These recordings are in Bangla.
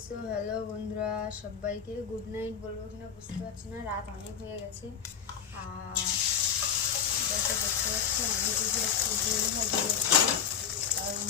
সো হ্যালো বন্ধুরা, সবাইকে গুড নাইট বলবো কিনা বুঝতে পারছি না, রাত অনেক হয়ে গেছে। আর দেখতে পাচ্ছি আমি একটু ডিম ভাজিয়েছি, কারণ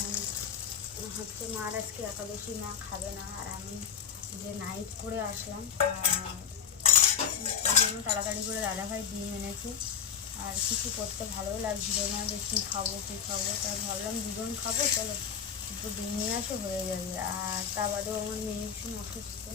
হচ্ছে মার আজকে একাদশী, মা খাবে না। আর আমি যে নাইট করে আসলাম, ওই জন্য তাড়াতাড়ি করে দাদাভাই ডিম এনেছে। আর কিছু করতে ভালোও লাগছিল না যে কী খাবো তাই ভাবলাম দুজন খাবো, চলো একটু ডিম নিয়ে আসো, হয়ে যাবে। আর তা বাদেও আমার মেয়ে ভীষণ অসুস্থ,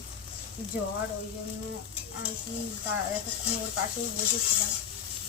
জ্বর, ওই জন্য আর কি এতক্ষণ ওর পাশেই বসেছিলাম।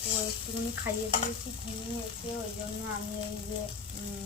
তো একটুখানি খাইয়ে দিয়েছি, ঘুমিয়েছে, ওই জন্য আমি এই যে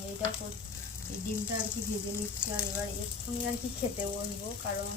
এইটা এই ডিমটা আর কি ভেজে নিচ্ছি। আর এবার এক্ষুনি আর কি খেতে বসবো, কারণ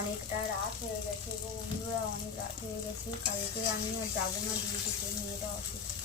অনেকটা রাত হয়ে গেছে এবং অন্যরা অনেক রাত হয়ে গেছে। কালকে আমি আর যাবো না ডিউটিতে, মেয়েটা অসুস্থ,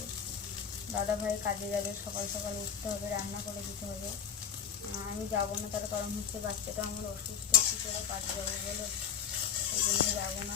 দাদাভাই কাজে যাবে, সকাল সকাল উঠতে হবে, রান্না করে দিতে হবে। আমি যাবো না, তার কারণ হচ্ছে বাচ্চাটা আমার অসুস্থ, কী করে কাজে যাবো বলো, ওই জন্য যাবো না।